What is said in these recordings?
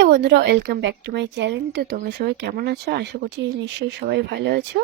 Hello বন্ধুরা, welcome back to my channel. তো তোমরা সবাই কেমন আছো? আশা করছি নিশ্চয়ই সবাই ভালো আছো।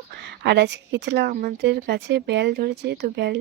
আর আজকে গেছিলাম, আমাদের গাছে বেল ধরেছে, তো বেল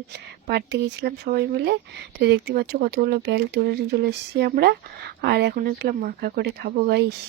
পাড়তে গেছিলাম সবাই মিলে। তো দেখতে পাচ্ছ কতগুলো বেল তুলে নিয়ে চলে এসেছি আমরা। আর এখন দেখলাম মাখা করে খাবো গাইস।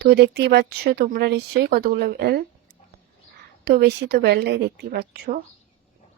তো দেখতেই পাচ্ছ তোমরা নিশ্চয়ই কতগুলো বেল। তো বেশি তো বেল নাই, দেখতেই পাচ্ছ।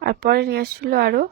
আর পরে নিয়ে আসছিলো আরও।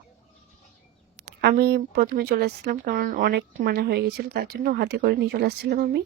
আমি প্রথমে চলে এসেছিলাম, কারণ অনেক হয়ে গেছিলো, তার জন্য হাতে করে নিয়ে চলে আসছিলাম আমি।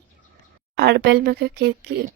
আর বেল মাখা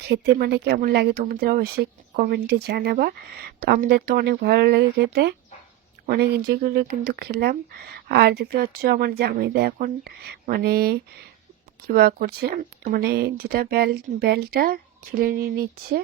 খেতে কেমন লাগে তোমাদের অবশ্যই কমেন্টে জানাবা। তো আমাদের তো অনেক ভালো লাগে খেতে, অনেক এনজয় করে কিন্তু খেলাম। আর দেখতে পাচ্ছ আমার জামাইদা এখন কিবা করছে, যেটা বেলটা ছিলে নিয়ে নিচ্ছে,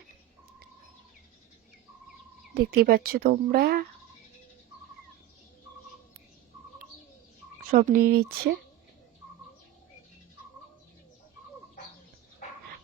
দেখতেই পাচ্ছ তোমরা, সব নিয়ে নিচ্ছে।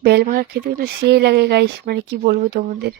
বেল মাখা খেতে কিন্তু সেই লাগে গাইস, কি বলবো তোমাদের।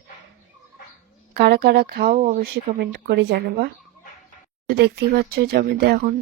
কারা কারা খাও অবশ্যই কমেন্ট করে জানাবা। তো দেখতেই পাচ্ছ জমিদার এখন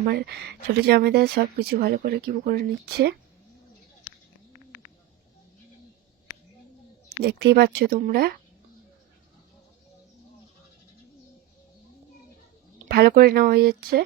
আমার ছোট জমিদার সবকিছু ভালো করে কি করে নিচ্ছে, দেখতেই পাচ্ছ তোমরা। ভালো করে নেওয়া হয়ে যাচ্ছে।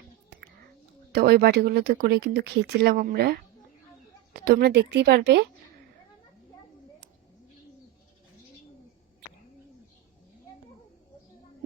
তো ওই বাটিগুলোতে করে কিন্তু খেয়েছিলাম আমরা, তো তোমরা দেখতেই পারবে।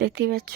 দেখতেই পাচ্ছ।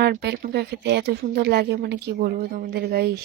আর বেল মাখা খেতে এত সুন্দর লাগে, কি বলবো তোমাদের গাইস।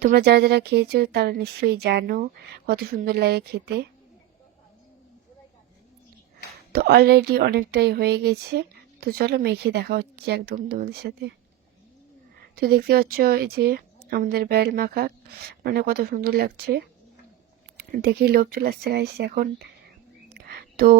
তোমরা যারা যারা খেয়েছো তারা নিশ্চয়ই জানো কত সুন্দর লাগে খেতে। তো অলরেডি অনেকটাই হয়ে গেছে, তো চলো মেখে দেখা হচ্ছে একদম তোমাদের সাথে। তো দেখতে পাচ্ছ এই যে আমাদের বেল মাখা কত সুন্দর লাগছে, দেখেই লোভ চলে আসছে গাইস এখন। তো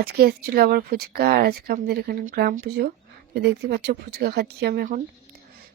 আজকে এসেছিলো আবার ফুচকা, আর আজকে আমাদের এখানে গ্রাম পুজো। তো দেখতে পাচ্ছ ফুচকা খাচ্ছি আমি এখন।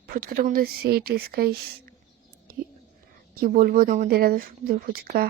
ফুচকাটা কিন্তু সেই টেস্ট গাইস, কি বলবো তোমাদের, এত সুন্দর ফুচকা।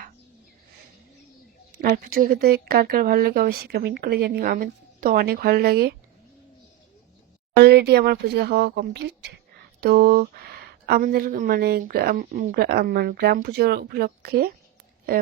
আর ফুচকা খেতে কার কার ভালো লাগে অবশ্যই কমেন্ট করে জানিও। আমি তো অনেক ভালো লাগে। অলরেডি আমার ফুচকা খাওয়া কমপ্লিট। তো আমাদের গ্রাম পুজোর উপলক্ষে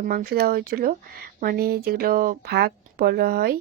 মাংস দেওয়া হয়েছিল, যেগুলো ভাগ বলা হয়।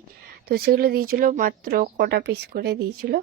তো সেগুলো দিয়েছিল, মাত্র কটা পিস করে দিয়েছিল।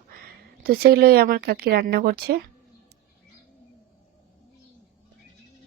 তো সেগুলোই আমার কাকি রান্না করছে,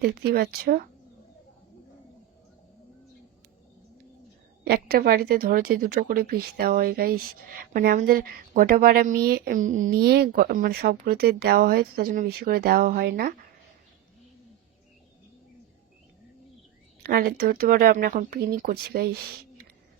দেখতেই পাচ্ছ। একটা বাড়িতে ধরেছে দুটো করে পিস দেওয়া হয় গাইস, আমাদের গোটা পাড়া নিয়ে সবগুলোতে দেওয়া হয়, তো তার জন্য বেশি করে দেওয়া হয় না। আর ধরতে পারো আমরা এখন পিকনিক করছি গাইস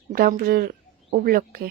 গ্রাম পুজোর উপলক্ষে।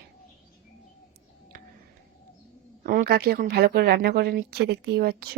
আমার কাকি এখন ভালো করে রান্না করে নিচ্ছে, দেখতেই পাচ্ছ।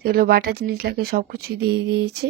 যেগুলো বাটা জিনিস লাগে সব কিছু দিয়ে দিয়েছে।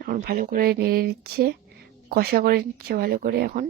এখন ভালো করে নেড়ে নিচ্ছে, কষা করে নিচ্ছে ভালো করে এখন,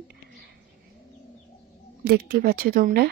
দেখতেই পাচ্ছ তোমরা।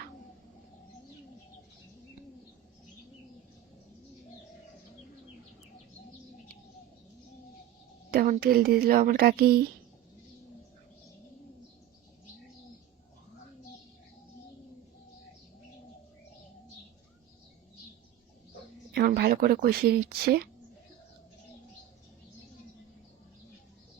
তখন তেল দিয়ে দিল আমার কাকি। এখন ভালো করে কষিয়ে নিচ্ছে,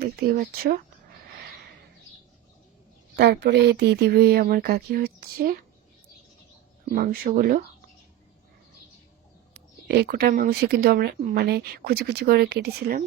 দেখতেই পাচ্ছ। তারপরে দিয়ে দিবে আমার কাকি হচ্ছে মাংসগুলো। এই কোটা মাংস কিন্তু আমরা কুচি কুচি করে কেটেছিলাম।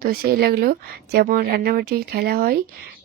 তো সেই লাগলো, যেমন রান্নাবাটি খেলা হয়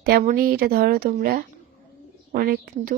তেমনই এটা ধরো তোমরা, অনেক কিন্তু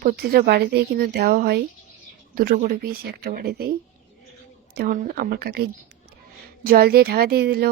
প্রতিটা বাড়িতেই কিন্তু দেওয়া হয় দুটো করে পিস একটা বাড়িতেই। তখন আমার কাকি জল দিয়ে ঢাকা দিয়ে দিল।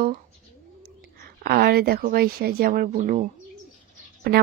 আর দেখো গাইস, যে আমার বুনু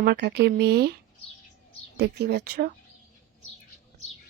আমার কাকির মেয়ে, দেখতেই পাচ্ছ।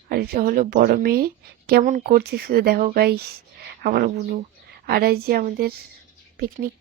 আর এটা হলো বড় মেয়ে, কেমন করছে শুধু দেখো গাইস আমার বুনু। আর এই যে আমাদের পিকনিক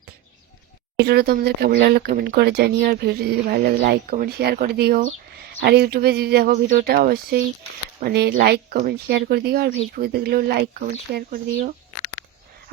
ভিডিওটা তোমাদের কেমন লাগলো কমেন্ট করে জানিও, আর ভিডিও যদি ভালো লাগে লাইক কমেন্ট শেয়ার করে দিও। আর ইউটিউবে যদি দেখো ভিডিওটা অবশ্যই মানে লাইক কমেন্ট শেয়ার করে দিও, আর ফেসবুকে দেখলেও লাইক কমেন্ট শেয়ার করে দিও।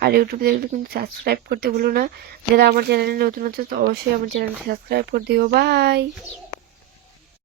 আর ইউটিউবে দেখলে কিন্তু সাবস্ক্রাইব করতে ভুলো না। যারা আমার চ্যানেলে নতুন আছে তো অবশ্যই আমার চ্যানেলটা সাবস্ক্রাইব করে দিও। বাই।